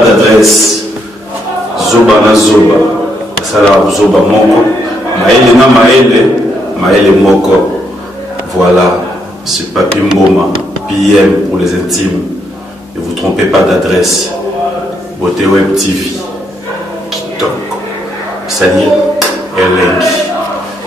pas d'adresse. Zoba na zoba. Ça là, zoba moko. Maële na maële. Maële moko. Voilà. C'est Papi Mboma. PM pour les intimes. Ne vous trompez pas d'adresse. Beauté Web TV. TikTok. Salut. Elengi.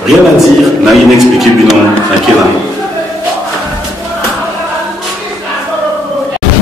Rien à dire. N'a inexpliqué binon.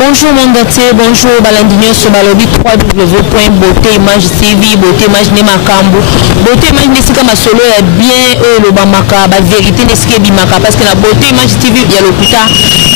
Bonjour mon entier, bonjour Balandinio Sobalobi, www.beautéimage TV, beautéimage Nemakambo, beautéimage Nesika Masolo est bien le Bamaka, la vérité Nesika Bimaka, parce que la beautéimage TV, il y a l'hôpital,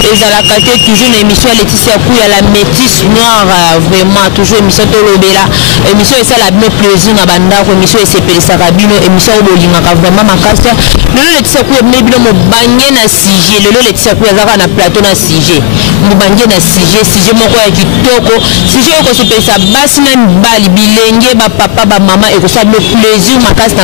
et à la qualité, toujours une émission à Laetitia Kou, il y a la métisse noire, vraiment, toujours émission Tolobela, émission et ça la bien plaisir, na banda, émission et c'est Sarabino, émission au Bolimaka, vraiment ma casse. Le Laetitia Kou est bien mon bagné na CG, le Laetitia Kou est na plateau na CG, mon bagné na CG. Si je m'en crois kitoko, si je me suis ça basse même bali bilenge ba papa ba maman et que ça me plaisir ma casse na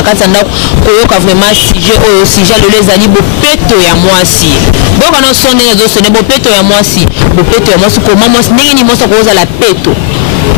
casse na ko vraiment si je le les ali bo peto ya moi si donc on sonne les autres bo peto ya moi si bo peto ya moi si comment moi ndenge ni moi ça cause la peto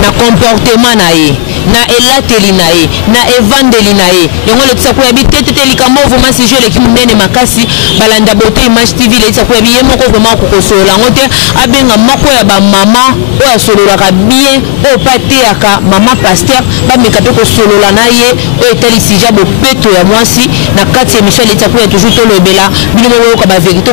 na comportement na ye na elateli na ye na evandeli na ye yango le tsako ya bitete likambo vraiment si je l'équipe nene makasi balanda beauté image TV le tsako ya biye moko vraiment ko kosola ngote abenga moko ya ba mama o ya solola ka bien o pate aka mama pasteur ba mekape ko solola na ye o etali sija bo peto ya mwasi na kati émission le tsako ya toujours tolobela bino mo ko ba vérité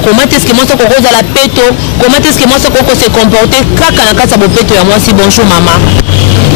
comment est-ce que moi ça ko cause la peto comment est-ce que moi ça ko se comporter kaka na kati bo peto ya mwasi. Bonjour maman.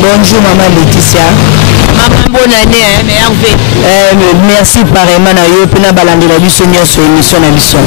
Bonjour maman Laetitia. Maman bonne année hein, merci pareillement na yo pena balandi la biso nyonso émission na biso.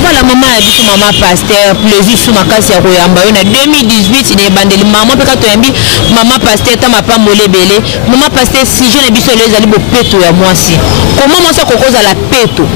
Voilà maman ya biso maman pasteur plaisir sous makasi ya koyamba yo na 2018 ne bandeli maman pe ka toyambi maman pasteur ta mapa molebele maman pasteur si je na biso les ali bo peto ya mwasi. Comment moi ça kokoza la peto?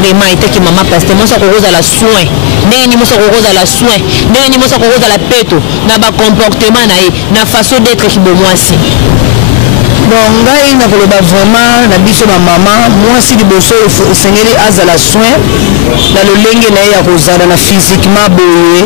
Vraiment était que maman pasteur moi ça kokoza la soin. Ni mo ça kokoza la soin. Ni mo ça kokoza la peto na ba comportement na ye na façon d'être ki bo mwasi. Bon, ngai na koloba vraiment na biso ba maman mwasi liboso sengeli azala soin na lolenge na ya kozala na physiquement boye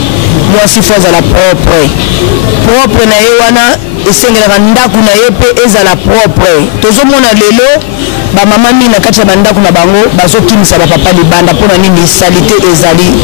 mwasi faza la propre na ye wana esengela ndaku na ye pe ezala propre tozomona lelo ba mama mi na kati ya bandaku na bango bazokimisa ba papa libanda pona nini salite ezali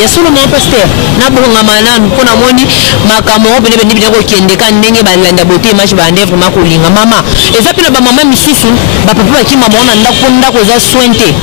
ya solo mon pasteur na bonga manana pona moni makambo bene bene ko kende kan ndenge balanda beauté image ba ndevre mako linga mama eza pena ba mama misusu ba papa ba kima mona ndako za sointe.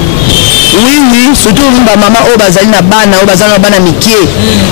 Oui, surtout ba mama o bazali na bana o bazali na bana mikie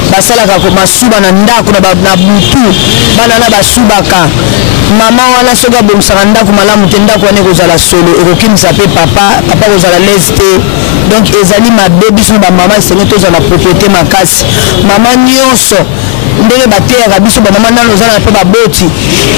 basalaka ko masuba na ndako na butu bana na basubaka mama wana soka bomsaka ndako malamu te ndako wana kozala solo ekokimisa pe papa kozala leste donc ezali mabe biso ba mama esenge tozala propriété makasi mama nyonso ndenge bateyaka biso ba mama nano ozala pe baboti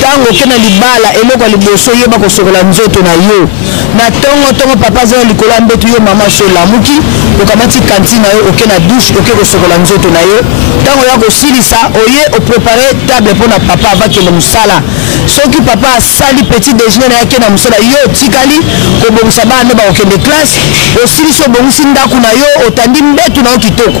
tango okena libala eloko ya liboso yeba kosokola nzoto na yo na tongo papa zala likolo ya mbeto yo mama solamuki okamati kantine na yo okena douche oke kosokola nzoto na yo tango ya kosilisa oye oprépare table mpona papa avakende mosala soki papa asali petit déjeuner na yake na mosala yo otikali kobongisa bana nde bakokende classe osilisi obongisi ndako na yo otandi mbetu na yo kitoko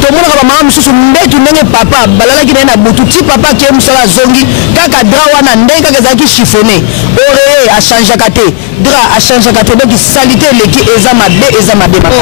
tomonaka bamama mosusu mbetu ndenge papa balalaki na ye na butu ti papa akie mosala azongi kaka dra wana ndenge kaka ezalaki chiffone oreye achangeaka te dra achangeaka te donc salite eleki eza mabe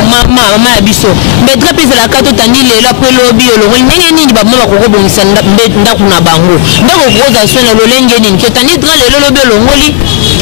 mama ya biso mbe dra mpe ezalaka totandi lelo apo elobi olongoli ndenge nini bamama bakokobongisa ndako na bango ndako kokoza so na lolenge nini totandi dra lelo elobi olongoli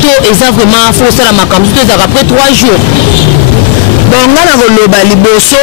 to eza vraiment fo osala makambo to ezalaka après 3 jours. Bon, nga na koloba liboso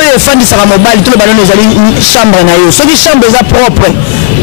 oyo efandisaka mobali to loba nano ezali chambre na yo soki chambre eza propre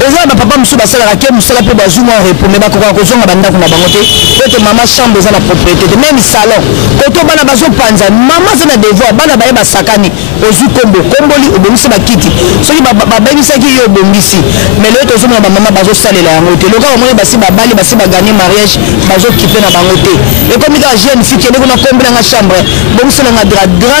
eza ba papa musu basalaka ke musala pe bazuma repos mais bakoka kozonga bandako na bango te ete mama chambre eza na propriété te même salon koto bana bazopanza mama za na devoir bana baye basakani ozu komboli obongisi bakiti soki babebisaki yo obongisi mais lelo tozomona bamama bazosalela yango te loka bamoni basi babali basi bagani mariage bazokipe na bango te ekomi kaka jeune fille kende kuna kombelanga chambre bongisi nanga dra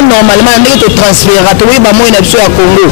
normalement na ndenge totransférera tokoyi bamoi na biso ya Congo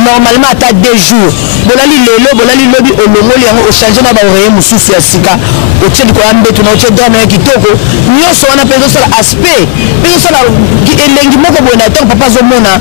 normalement ata 2 jours bolali lelo bolali lobi olongoli yango ochange na baoreye mosusu ya sika otie likolo ya mbeto na otie dra na ya kitoko nyonso wana mpe ezosala aspect mpe ezosala elengi moko boye na ntango papa azomona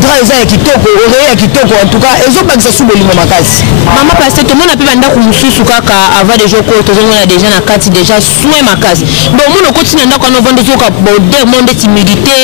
drap eza ya kitoko oreille ya kitoko en tout cas ezobakisa su bolingo makasi mama paster tomona mpe bandako mosusu kaka avant déjà okoyo tozomona déjà na kati déjà soin makasi bon omona okoti na ndako wana ovanda ozoyoka boder mo ndeti humidité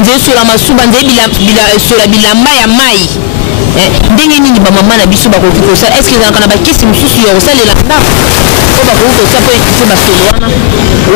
nzela esola masuba nzela esola bilamba ya mai ndenge nini bamama na biso bakoki kosala est ce que ezalaka na bakisi mosusu ya kosalela ndako po bakoki kotia mpo ekise basolo wana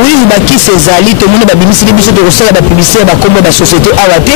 oui bakisi ezali tomoni babimisili biso tokosala bapublicité bakombo basociété awa te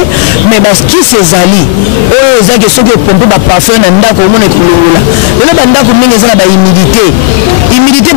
mais bakisi ezali oyo ezaki soki opompe baparfum na ndako omona ekolongola lelo bandako ndenge eza na bahumidité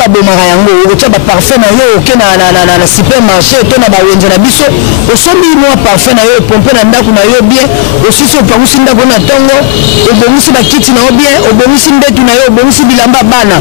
babomaka yango okotia baparfum na yo oke na supermarché to na bawenze na biso osombi mwa parfum na yo opompe na ndako na yo bien osisi opangusi ndako na ntongo obongisi bakiti na yo bien obongisi mbetu na yo obongisi bilamba bana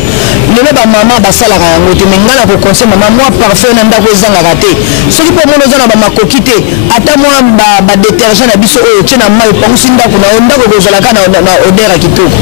lelo bamama basalaka yango te mais ngai na koconseil mama mwa parfum na ndako ezangaka te soki mpo mona oza na bamakoki te ata mwa badétergent na biso oyo otie na mai opangusi ndako na yo ndako ekozalaka na odeur ya kitoko.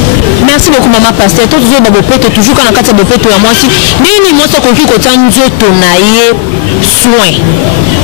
Merci beaucoup mama paster to tozoyeba bopeto toujours kana kati ya bopeto ya mwasi nini mwasi akoki kotia nzoto na ye soin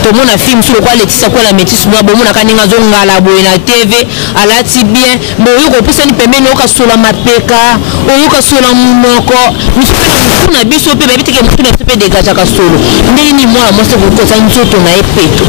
tomona film sur lokwa letisa kola métis mwa bomonaka ndenge azongala boye na tv alati bien mbo oyoka opesani pembeni oyokasola mapeka oyokasola munoko miso mpe na motu na biso mpe bayebi teke motu na biso mpe dégagaka solo ndenge nini mwana mwasi akoki kotia nzoto na ye peto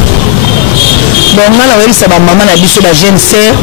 bon nga na oyebisa bamama na biso bajeune sœur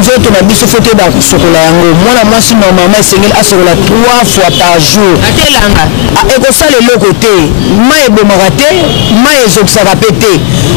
nzoto na biso fo toyeba kosokola yango mwana mwasi normalement esengeli asokola 3 fois par jour atelanga ekosala eloko te mai ebomaka te mai ezokisaka mpe te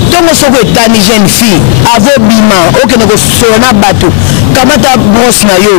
ntongo soko etani jeune fille avobima okende kosola na bato kamata brosse na yo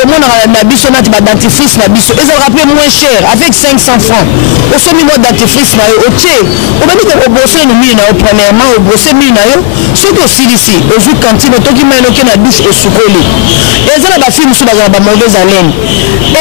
tomonaka na biso nati badentifrice na biso ezalaka mpe moins cher avec 500 francs osomi mwa dentifrice na yo otie obebi te obrose no mili na yo premièrement obrose mili na yo soki osilisi ozwi kantine otoki mai noke na douche osukoli eza na bafille mosusu bazala bamauvaise haleine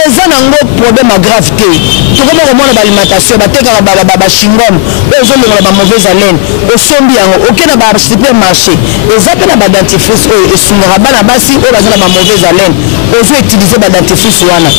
eza nango problème grave te tokoma komona baalimentation batekaka bashingom oyo ezolongola bamauvaise haleine osombi yango oke na basupermarché eza mpe na badentifrice oyo esungaka bana basi oyo baza na bamauvaise haleine ozoutilize badentifrice wana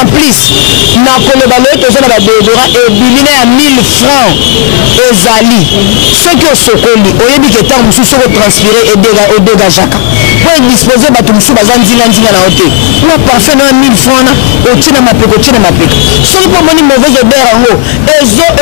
en plus na koloba loyo toza na badéodorant ebilina ya 1000 francs ezali soki osokoli oyebi ke ntango mosusu soki otranspire odegageaka po edispose bato mosusu baza nzinga na yo te na parfum na 1000 francs na otie na mapeka soki mpo omoni mauvaise odeur yango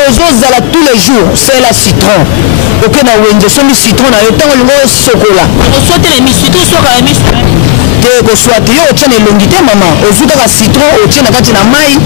ezozala tous les jours c'est la citron oke na wenze sombi citron na yo ntango olingo osokola te koswa te yo otia na elongi te mama ozwi kaka citron otie na kati na mai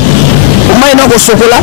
na kosokola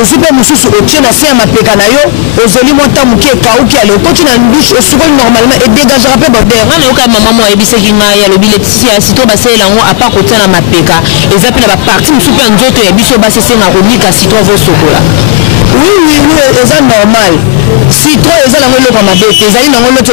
ozwi mpe mosusu otie na se ya mapeka na yo ozeli mwa ntan moke ekauki ale okoti na douche osukoli normalement edégagera mpe bodere wana yoka mama mo ayebisaki ngai alobi letisia citron basalela yango apa kotia na mapeka eza mpe na baparti mosusu mpe ya nzoto ya biso basi esenga kolika citron vosokola oui eza normal citron eza nango eloko mabe te ezali nango noti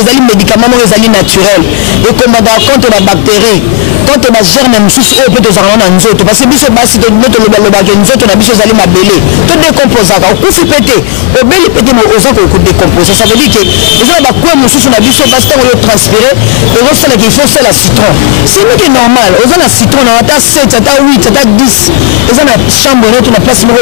ezali médicament moko ezali naturel ekombaka contre babactérie contre bagerme mosusu oyo mpe tozalaka na nzoto parce que biso basi tolobaka nzoto na biso ezali mabele todécomposaka okufi mpe te obeli mpe te oza kodécompose ça veut dire ke eza na bakwe mosusu na biso basi ntango oyo transpire ezosalaka il faut sala citron simiki normal oza na citron na ata 7 ata 8 ata 10 eza na chambre neto na place moko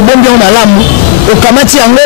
ebombi yango malamu okamati yango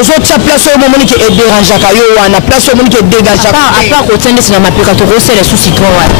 ozotia place oyo momoni ke edérangeaka yo wana place oyo momoni ke edégageaka apa kotia ndesi na mapeka tokosala su citron wana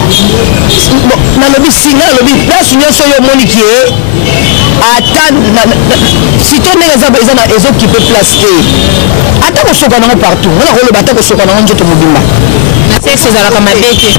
nalobi singa nalobi place nyonso oyo omoni ke ata citron ndenge eza na ezokipe place te ata kosoka nango partout wana koloba ata kosoka nango nzoto mobimba sexe ezalaka mabe te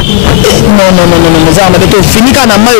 non ezalaka mabe te ofinika na mai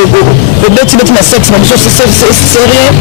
obeti na sexe na biso c'est rien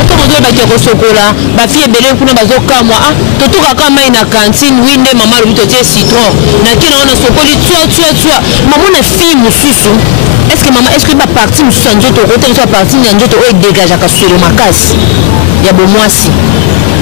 otongo ozoyebaki ya kosokola bafille ebele kuna bazokamwa totokaka mai na kantine wi nde mama alobi totie citron nake nango nasokoli tua mamona fille mosusu est-ce que baparti mosusu ya nzoto okotelisa baparti ya nzoto oyo edegageaka solo makasi ya bomwasi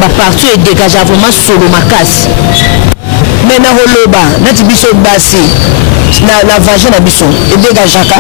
baparti oyo edegageaka vraiment solo makasi me na koloba nati biso basi na vagin na biso edegageaka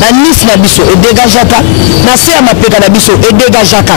na nisi na biso edegageaka na se ya mapeka na biso edegageaka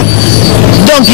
donc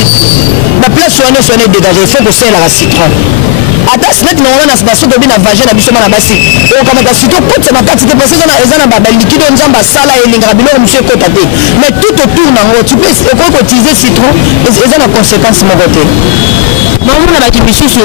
baplace wana nyonso wana edégage il faut kosalelaka citron ata sineti na wana baso tobi na vagin na biso bana basi okamata citron kotisa makati te parce eza na balikide oyo nzambe asala elingaka biloko mosu ekota te mais tout autour nango okoki koutilize citron eza na conséquence moko te maman na baki misusu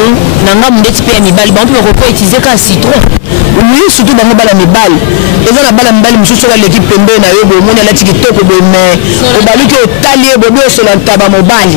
nanga mundeti pe ya mibali bantu bako utiliser ka citron. Oui, surtout bango bala mibali. Eza na bala mibali misusu la l'équipe pembe na yo bo mona lati kitoko bo mais o baluki o talie bo bo so lantaba mobali.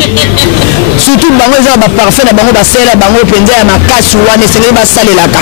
Surtout bango eza ba parfait na bango ba sela bango penza ya makasi wana sengeli ba salelaka.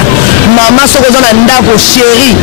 Mama soko za na ndako chérie.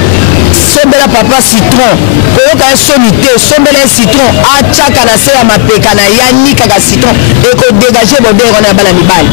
Sombela papa citron. Koyoka sonité, sombela citron, achaka na se ya mapeka na yani kaka citron et ko dégager bo dero na bala mibali.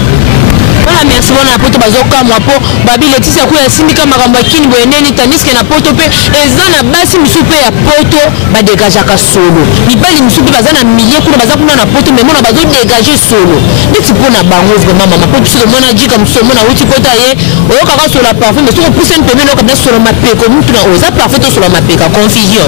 Voilà, merci bona poto bazoka mwa po babi Laetitia ko ya sindika makambo kini boyeneni taniske na poto pe eza na basi misupe ya poto ba dégager ka solo. Mibali misupe baza na milieu kuna baza kuna na poto mais mona bazo dégager solo. Neti pona bango vraiment mama poto so mona jika mso mona uti poto ye oyoka ka solo parfum mais so ko pousse une pembe no ka solo mapeko mutu na oza parfait to solo mapeka confusion.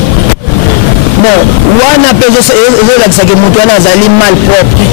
Bon, wana peso ezolakisa ke mutu wana azali mal propre.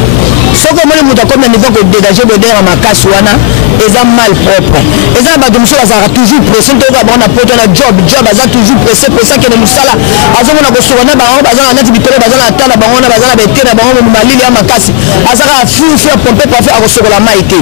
Soko mole mutu akomi na niveau ko dégager bodere ya makasi wana eza mal propre. Eza bato mosusu bazalaka toujours pressé toyoka bango na poto na job aza toujours pressé kende mosala azomona kosoka na bango bazala neti bitolo bazala na tala bango na bazala bete na bango malili ya makasi azalaka afufu ya pompe pafe akosokola mai te.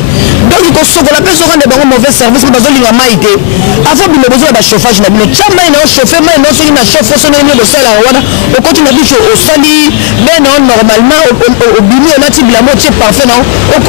Donc kosokola mpe sokande bango mauvais service mpe bazolinga mai te afo bino bozala bachauffage na bino tia mai na ochauffe mai na soki na chauffe so ndenge bosala wana okoti na biso osali beno normalement obimi onati bilamo tie parfait na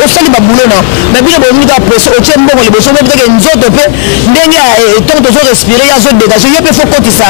osali babulo na mais bino bonika pression otie mbongo liboso mpe peut-être nzoto mpe ndenge ntango tozo respirer yazo dégager yo mpe fo kotisa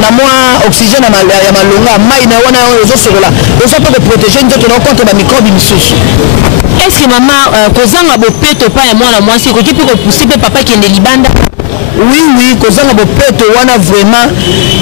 na mwa oxygène ya malonga mai na wana ozosokola oza mpe koprotéger nzoto na contre bamicrobe misusu. Est-ce que maman kozanga bopeto pa ya mwana mwasi koki mpe kopousse mpe papa kende libanda? Oui, kozanga bopeto wana vraiment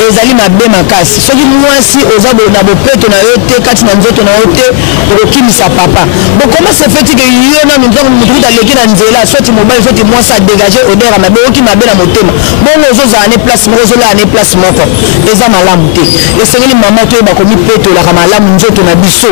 ezali mabe makasi. Soki mwasi oza na bopeto na yo te kati na nzoto na yo te okokimisa papa. Bon comment se fait que yo na nzongo mutu aleki na nzela soit mobile soit mwasi a dégager odeur mabe oki mabe na motema. Bon ozoza ane place moko ozola ane place moko. Eza malamu te. Esengeli mama to ba komi peto la kama malamu nzoto na biso.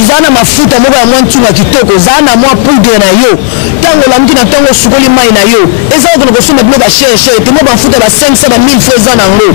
Izana mafuta moko ya mwantunga kitoko, zana mwa poudre na yo. Tango la mki na tango sukoli mai na yo. Eza ko kosoma bilo ba cher te mo bafuta ba 500 ba 1000 fois za nango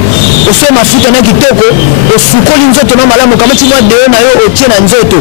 oso mafuta na kitoko osukoli nzoto na malamu kama ti mwa deo na yo otie na nzoto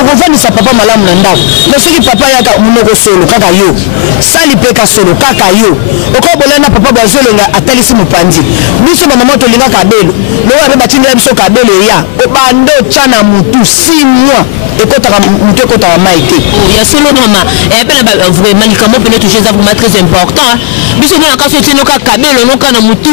okovanisa papa malamu na ndako mais soki papa yaka munoko solo kaka yo sali pe ka solo kaka yo okobola na papa bazolenga atalisi mupandi biso ba mama to linga kabelo lo wa be batinda biso kabelo ya obando chana mutu 6 mois ekotaka mutu ekotaka maite ya solo mama et pe na vraiment likamo pe toucher ça vraiment très important biso na kaso tino ka kabelo no kana mutu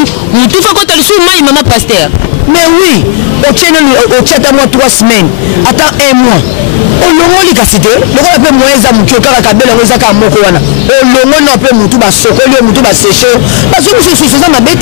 fa kota lisu mai mama pasteur. Mais oui, au tchata moi 3 semaines, attends 1 mois. Olongoli kasite, lokola pe moeza mukio kaka kabelo ngoza ka moko wana. Olongo na pe mutu ba sokoli mutu ba séché. Parce que nous sommes ça mabete.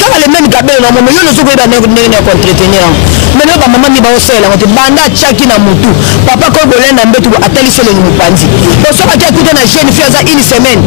Kaka le même kabelo na momo yo no soko ba ndenge ko entretenir. Mais no ba mama mi ba osela ngote banda chaki na mutu. Papa ko bolenda mbetu atali sele ni mupanzi. Donc so ba kia kuta na jeune fille za 1 semaine.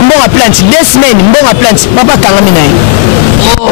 Mbonga plante 2 semaines, mbonga plante papa kangami na ye. Oh,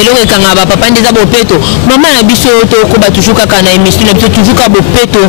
eloko ekanga ba papa ndeza bopeto mama na biso to ko ba toujours kaka na émission na biso toujours ka bopeto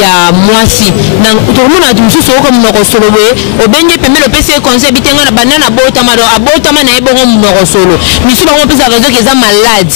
ya mwasi na to mona mususu ko mnoko solo we obenye pemelo pese conseil bitenga na banana botama do abotama na ebongo mnoko solo misu ba mo pesa raison que za malade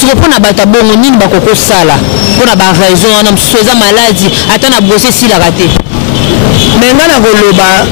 soko pona bata bongo nini bakoko sala pona ba raison na mususu za malade ata na bosser si la raté mais ngana koloba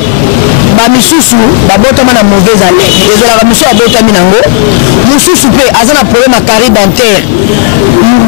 ba misusu babotama na mauvaise haleine ezola ba misusu abotami nango mususu pe azana problème à carie dentaire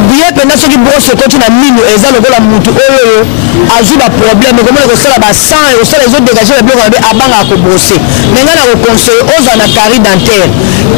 bien pena soki brosse koti na mino eza lokola mutu oyo azuba problème comme le kosala ba sang et osala ezo dégager le bloc ba abanga ko brosser menga na ko conseiller oza na carie dentaire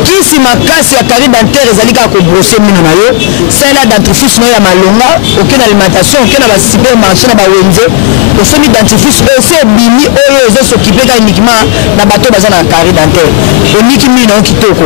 kisi makasi ya carie dentaire ezali ka ko brosser mino na yo c'est la dentifrice no ya malonga aucune alimentation aucune ba supermarché na ba wenze osomi dentifrice ese bimi oyo ezo s'occuper ka uniquement na bato baza na carie dentaire oniki mino kitoko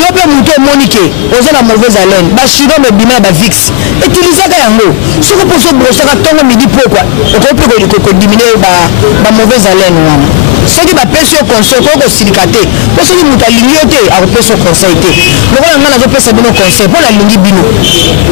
yo pe muto monike oza na mauvaise haleine ba chiro me bima ba vix utiliser ka yango soko poso brosser ka tongo midi pourquoi okope ko diminuer ba mauvaise haleine wana soki ba pesi yo conseil ko silikate ko soki muto alingi yo te akopesa conseil te lokola ngana zo pesa bino conseil pour la lingi bino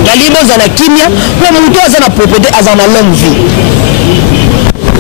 la libo za na kimia pour muto aza na propriété aza na longue vie.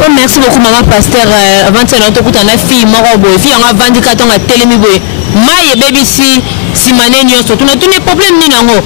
Oh, merci beaucoup maman pasteur avant de se rendre compte on a fille moko boy fille on a vendu carton à télémi boy maye baby si simane nyonso tuna tune problème ni nango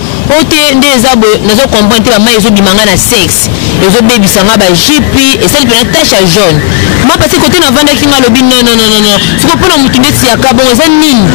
ote ndeza bo nazo comprendre ba mai ezobimanga na sexe ezobebisanga ba jipi et celle pena tache jaune ma parce que côté na vanda kinga lobi non siko pona mutu ndesi yakabo eza nini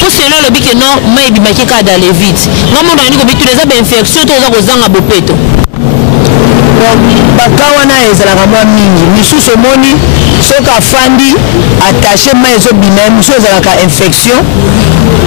pour cela lobi que non mai bimaki ka dans les vite ngamo ndani ko bitu eza ba infection to za kozanga bopeto bakawana ezalaka mwa mingi misusu omoni soki afandi attaché mai ezobima misusu ezalaka infection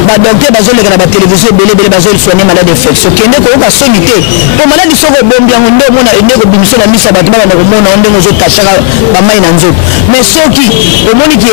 badocteur bazoleka na batelevizio ebele bazosoigne malade infection kende koyoka soni te po maladi soki obombi yango nde omona ndenge obimiso na miso ya bato babanda komona o ndenge ozotachaka bamai na nzoto mais soki omoni ke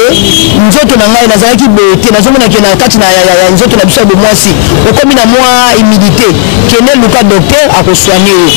nzoto na ngai nazalaki boye te nazomona ke na kati ya nzoto na biso ya bomwasi okomi na mwa humidité kende luka docteur akosoigne yo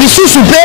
misusu mpe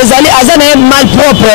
ezali aza na ye mal propre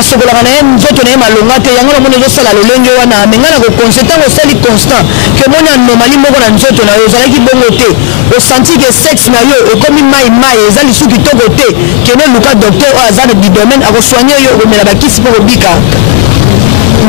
asokolaka na ye nzoto na ye malonga te yango namoni ezosala lolenge wana me ngai na koconse ntango osali constant ke moni anomali moko na nzoto na yo ozalaki bongo te osanti ke sexe na yo ekomi mai eza lisusu kitoko te kende luka docteur oyo aza na du domaine akosoigne yo okomela bakisi mpo kobika.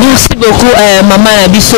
Merci beaucoup maman na biso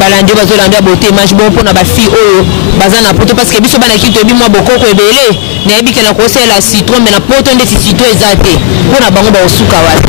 balandi bazolanda beauté image bon mpona bafille oyo baza na poto parce que biso bana kito ebi mwa bokoko ebele nayebi ke na kosala citron me na poto ndeti citron eza te mpona bango baosuka wapi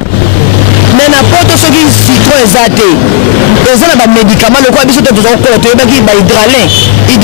mais na poto soki citron eza te eza na bamédicament lokola biso te tozakokola toyebaki bahydralin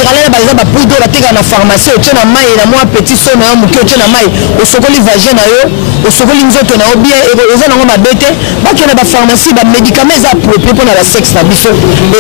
par exemple bapoudre oyo batekaka na pharmacie otie na mai na mwa petit so na yo moke otie na mai osokoli vagin na yo osokoli nzoto na yo bien eza nango mabe te bakende na bapharmacie bamédicament eza approprié mpona basexe na biso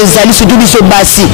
ezali surtout biso basi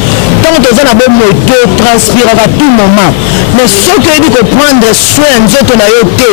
ntango toza na bomoi totranspiraka tout moment mais soki oyebi koprendre soin ya nzoto na yo te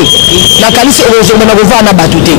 nakalisi ozomona kovaa na bato te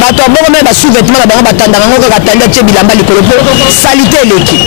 bato abongo me basous-vêtement na bango batandaka ngo kaka tandi atie bilamba likolo mpo salite eleki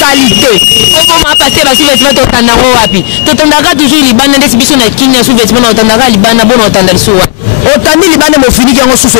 salite okoma pase basous-vêtement totanda ngo wapi totandaka toujours libanda ndesi biso na kini ya sous-vêtement na otandaka libanda bona otanda lisu wapi otandi libanda mofiniki yango susu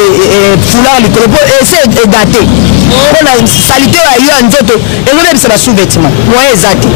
foulard likolo mpo ese edate mpona salite oyo ya nzoto ezobebisa basous-vêtement moyen eza te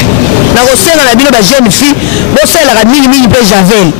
nakosenga na bino bajeune fille bosalelaka mingimingi mpe javel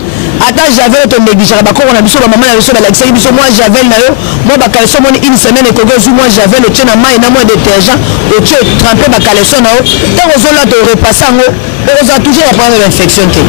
ata javel to négligeaka bakoko na biso bamama na biso balakisaki biso mwa javel na yo mwa bakaleso moni une semaine ekoki ozwi mwa javel otie na mai na mwa détergent otie trempe bakaleso na yo ntango ozolata orepasse yango okozala toujours ya problème d'infection te.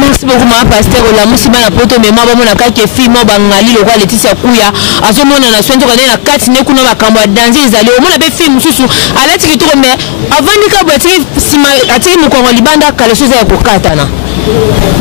Merci beaucoup ma pasteur olamusi bana poto mema bamona kake fille mo bangali lokwa Laetitia Kuya azomona na swento kana na kati ne kuna makambo ya danger ezali omona be fille mususu alati kitoko me avandika bati sima atiki mukongo libanda kale soza ya kokatana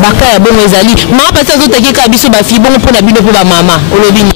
baka ya bongo ezali ma pasteur azotaki ka biso ba fille bongo mpona bino mpo ba mama olobini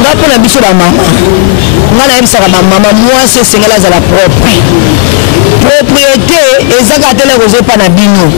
nga mpona biso ba mama nga nayebisaka ba mama mwasi esengeli azala propre propriété ezaka tele kozepa na bino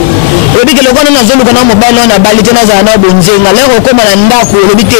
oyebi ke lokwana nazoluka na mobali wana bali te nazala na bonzenga lero okóma na ndako olobi te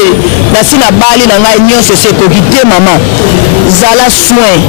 nasi na bali na ngai nyonso sekoki te mama zala soin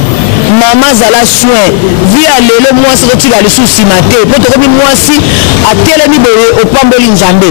mama zala soin vi ya lelo mwasi kotika lisusu nsima te mpo tokomi mwasi atelemi boye opamboli nzambe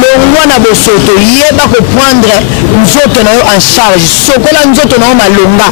longwa na bosoto yeba koprendre nzoto na yo en charge sokola nzoto na yo malonga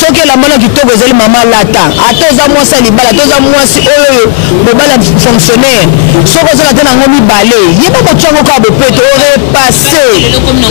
soki elamba na kitoko ezali mama lata ata oza mwasi ya libala ata oza mwasi oyo mobali ya fonctionnaire soki ozala te nango mibale yeba kotyango kaka bopeto orepasse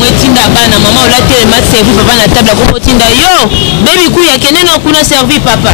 etinda bana mama olatelema servi papa na table akomotinda yo bebi kuya kende na kuna servi papa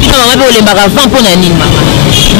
bino mama mpe olembaka vent mpo na nini mama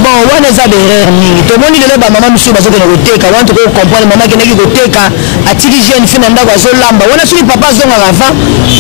bon wana eza berere mingi tomoni lelo bamama misusu bazokende koteka wana tokokomprendre mama akendaki koteka atiki jeune fille na ndako azolamba wana soki papa azongaka vent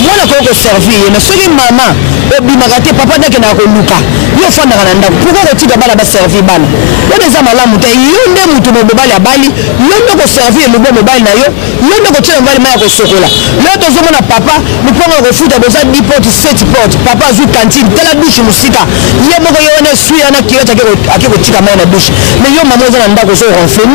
mwana koki koservir ye mais soki mama obimaka te papa ndakendaka koluka yo ofandaka na ndako pourkoi kotika bana baservir bana wana eza malamu te yo nde mutu mobali abali yo nde koservir elubo mobali na yo yo nde kotiela mobali mai ya kosokola lelo tozomona papa lupango ya kofuta boza 10 porte 7 porte papa azwi kantine tala dushe mosika ye moko ye wana esui ana kilote ake kotika mai na dushe mais yo mama oza na ndako ozo ronfle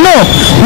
non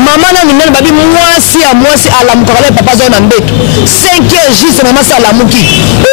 mama nani nani babi mwasi ya mwasi alamukaka le papa azali na mbeto 5 heures juste mama si alamuki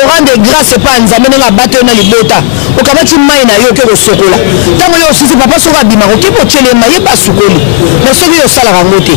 orande grâce epa nzambe ndenge abate yo na libota okabaki mai na yo oke kosokola ntango yo osisi papa soki abimaka oke kotyelema ye basukoli mais soki yo osalaka yango te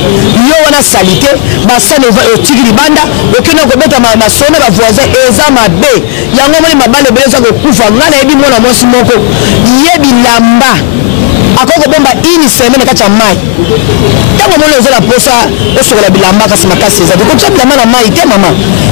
yo wana sali te basane otiki libanda okende kobeta masone bavoisin eza mabe yango moni mabale ebele eza kokufa ngai nayebi mwana mwasi moko ye bilamba akoki kobomba une semaine kati ya mai ntango moni oza na posa osokola bilamba kasi makasi eza te kotia bilamba na mai te mama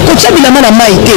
kotia bilamba na mai te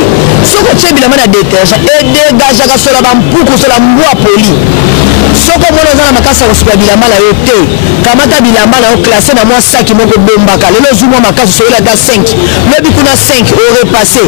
soki otia bilamba na détergent edégagaka sola bampuku sola mbwa poli soko mona za na makasa ko suka bilamba la yote kamata bilamba la classer na moi saki moko bombaka lelo zuma makasa so la da 5 lebi kuna 5 au repasser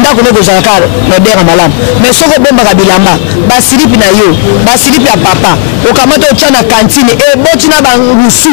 ndako ne ko zakara no dera malam mais soko bombaka bilamba basilipi na yo basilipi ya papa okamata ochana cantine e botina bangusu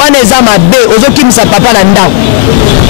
wana eza mabe ozokimisa papa na ndako.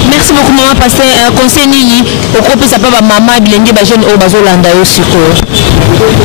Merci beaucoup maman pasteur conseil nini okopesa papa mama bilenge ba jeune o bazolanda yo siko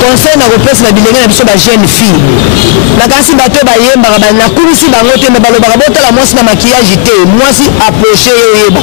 conseil na kopesa na bilenge na biso ba jeune fille na kasi bato bayemba na kumisi bango te me balobaka botala mwasi na maquillage te mwasi approcher yo yeba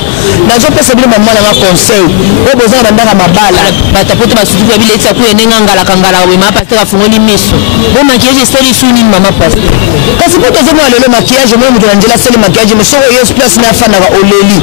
nazopesa bino mama na conseil o bozana na ndaka mabala batapoto basutu ya biletsa ku yenenga ngala kangala we mama pasteur afungoli miso bo maquillage seli suni mama pasteur kasi poto zo mwa lelo maquillage mo mutu na njela seli maquillage me soko yo place na fana ka oleli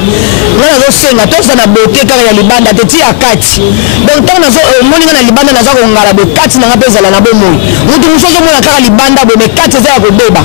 ngana zo senga toza na beauté kaka ya libanda te ti akati donc tant nazo moninga na libanda nazo ko ngala be kati na ngapeza la na bomo mutu musozo mona kaka libanda bo me kati za ko beba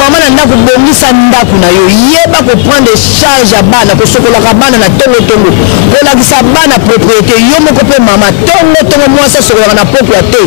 mama na ndako bongisa ndako na yo yeba ko prendre charge ya bana ko sokola ka bana na tongo tongo ko la kisa bana propriété yo moko pe mama tongo tongo mwasa sokola na poko ya te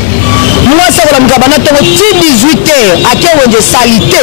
mwasa kola mkabana tongo ti 18h ake wenje salite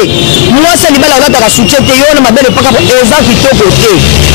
mwasa libala olata ka soutien te yo na mabele paka eza kitoko te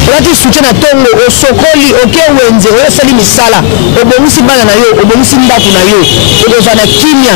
olati soutien na tongo osokoli oke wenze osali misala obongisi bana na yo obongisi ndako na yo okozwa na kimia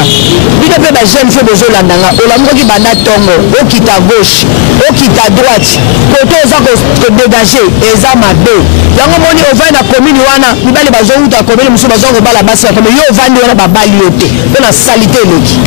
bino pe ba jeune fille bozolandanga olamukoki banda tongo okita gauche okita droite koto oza ko dégager eza mabe yango moni ovai na commune wana mibali bazouta commune musu bazongo bala basi ya commune yo ovandi wana babali yo te na salité loki.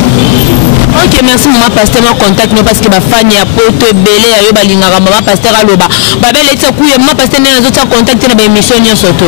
Ok, merci maman pasteur mon contact nous parce que ma fan ya poto belé ya yo balinga maman pasteur aloba babele tsakuye maman pasteur na zo tsa contact na ba émission nyosoto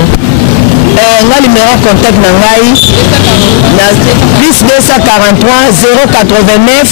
nga numéro contact na ngai na plus 243 089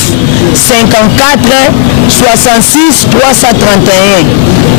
54 66 331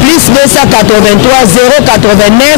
plus 283 089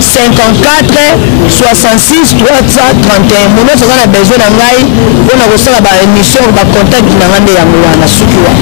54 66 331 mon autre a besoin na ngai pona ko sala ba émission ba contact na ngande ya mwana sukiwa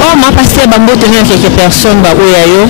oh ma pasteur bambo tenir quelques personnes ba oyayo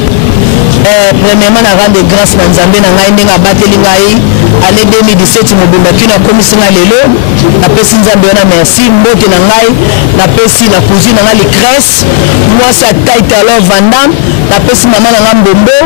premièrement na rendre grâce na nzambe na ngai ndenga bateli ngai année 2017 mobimba kina komisi nga lelo na pesi nzambe wana merci mbote na ngai na pesi na cousine na ngai Lucrèce moi sa title Vandam na pesi mama na ngai Mbombo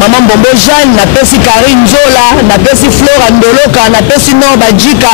mama Mbombo Jeanne na pesi Karine Nzola na pesi Flora Ndoloka na pesi Nor Bajika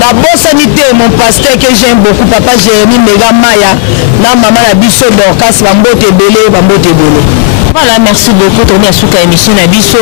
na bosanité mon pasteur que j'aime beaucoup papa Jérémy Mega Maya na mama na biso Dorcas bambote belé bambote belé. Voilà, merci beaucoup. Tourner à souka émission na biso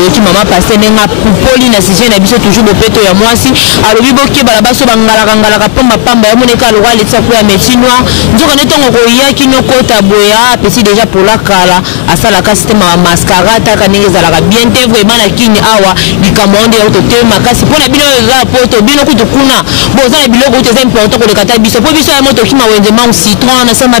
qui maman passer nenga poli na sije na biso toujours bopeto ya mwasi alobi boke bala baso bangala kangala kapamba pamba ya moneka lwa letsa ku ya métinois nzoka netongo ko ya kino kota boya pesi déjà pour la kala asala ka système ya mascarata kanengeza la bien te vraiment na kini awa likamonde ya to tema kasi pona bino za poto bino kutu kuna boza biloko te za important ko le kata biso po biso ya moto kima wenze ma citron na sama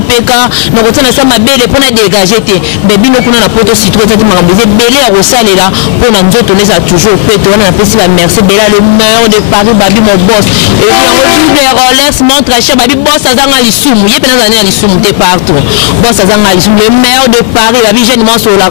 peka na ko tana sama bele pona dégager te bino kuna na poto citron tati makambo belé ya kosalela pona nzoto neza toujours peto wana na pesi ba merci bela le meilleur de Paris babi mon boss et yango double Rolex montre cher babi boss azanga lisumu ye pena zana lisumu te partout boss azanga lisumu le meilleur de Paris babi jeune mo so la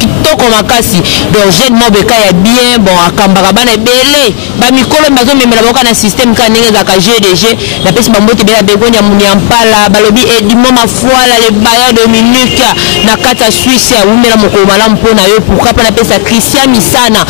kitoko makasi donc jeune mo beka ya bien bon akambaka bana belé ba mikolo bazo memela boka na système ka ndenge za ka GDG na pesi bambote bela begonya munyampala balobi edimo mafuala le bailleur de minute na kata Suisse ya umela moko malamu pona yo pourquoi pas na pesa Christian Misana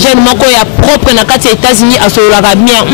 jeune moko ya propre na kati ya États-Unis asolola ka bien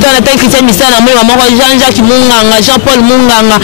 to na tan Christian Misana moi moko Jean-Jacques Munganga Jean-Paul Munganga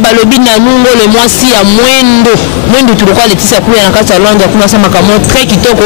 balobi na nungo le mwasi ya mwendo tulikuwa letisa kuya na kati ya Londres kuna sama kama très kitoko.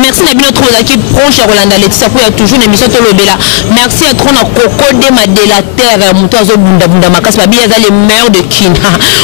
Merci na bino trop qui proche à Rolanda letisa kuya toujours na émission to lobela merci à trop na Coco de Madela terre muto azo bunda makasi babi ya les meilleurs de Kina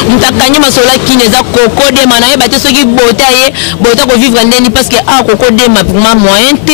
mutakanye masola Kina za Coco de manaye bate soki bota ko vivre ndeni parce que Coco de ma pour moi moyen te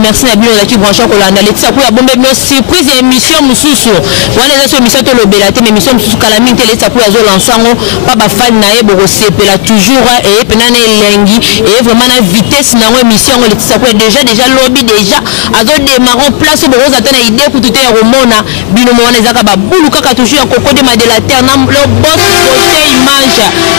merci na bino qui branche à Rolanda letisa kuya bombe no surprise émission mususu wana za émission to lobela te émission mususu kala mingi letisa kuya zo lansango pa ba fan na ye boko sepela toujours et penane lengi et vraiment na vitesse na émission on letisa quoi déjà lobby déjà azo démarrer place au rose atana idée pour tout est romona bino mona ezaka ba bulu kaka toujours koko de la terre na le boss beauté image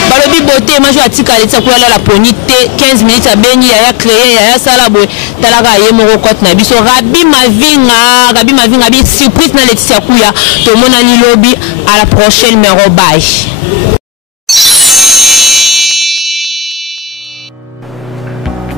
balobi beauté image atika letisa quoi la ponite 15 minutes à beni ya créer ya sala boy talaka ye moko kote na biso rabi mavinga bi surprise na letisa kuya to mona ni lobby à la prochaine numéro bye.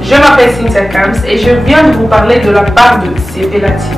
Je m'appelle Cynthia Kams et je viens de vous parler de la part de CPLA TV.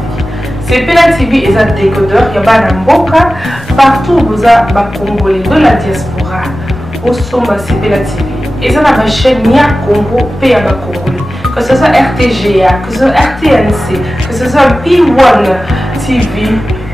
CPLA TV est un décodeur qui a Mboka partout où vous avez Congolais de la diaspora au sommet CPLA TV. Et ça a ma chaîne Nia Congo PA Congolais. Que ce soit RTGA, que ce soit RTNC, que ce soit P1 TV,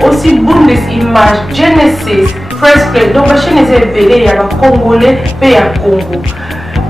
aussi Bundes Images, Genesis, Press Play. Donc ma chaîne est appelée il y a Congolais PA Congo.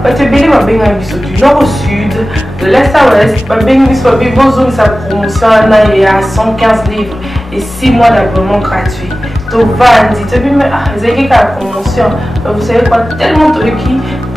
Batebele babenga biso du nord au sud, de l'est à l'ouest, babenga biso babozong sa promotion là il y a 115 livres et 6 mois d'abonnement gratuit. Donc vandi, tu dis mais c'est la promotion, vous savez quoi tellement de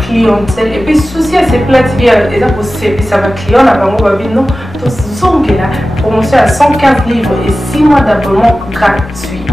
clientèle et puis souci à ces plats TV et ça pour ça va client là bango babi non, donc zong là promotion à 115 livres et 6 mois d'abonnement gratuit.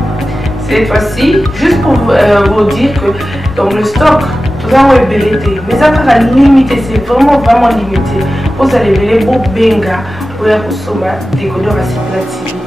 Cette fois-ci, juste pour vous dire que dans le stock tout ça est belleté, mais ça sera limité, c'est vraiment limité. Vous allez belleter beau benga pour consommer décodeur à CPLA TV.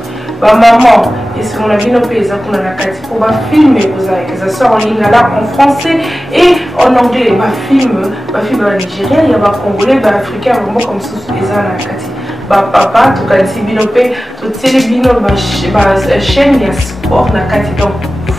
Bah maman, et si on a vu nos pays qu'on a la carte pour filmer, vous avez que ça sort en ligne là en français et en anglais. Bah film à Nigeria, il y a des Congolais, des Africains, vraiment comme ça ils ont la carte. Bah papa, tout cas si binopé, tout télébino, chaîne il y a sport la carte donc.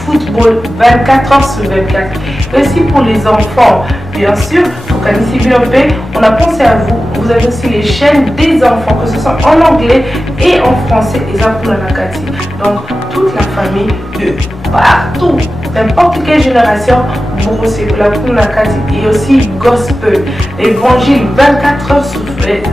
Football 24 heures sur 24. Aussi pour les enfants, bien sûr, on a pensé à vous. Vous avez aussi les chaînes des enfants, que ce soit en anglais et en français. Et ça pour la Nakati. Donc, toute la famille de partout, n'importe quelle génération, vous recevez la pour la Nakati. Et aussi gospel, évangile 24 heures sur 7.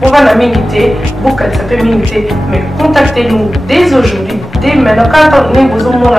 On va la miniter, beaucoup ça peut miniter, mais contactez-nous dès aujourd'hui, dès maintenant. Quand on est besoin de vous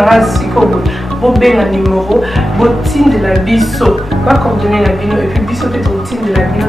avez un numéro, vous de la biso, pas coordonner la bino, et puis biso peut être de la bino,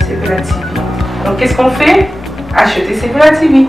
CPLA TV. Donc qu'est-ce qu'on fait? Acheter CPLA TV.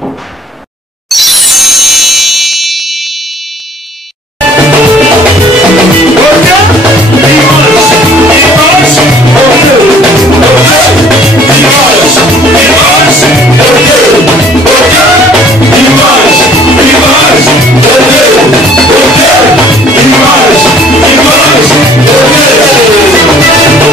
Hey!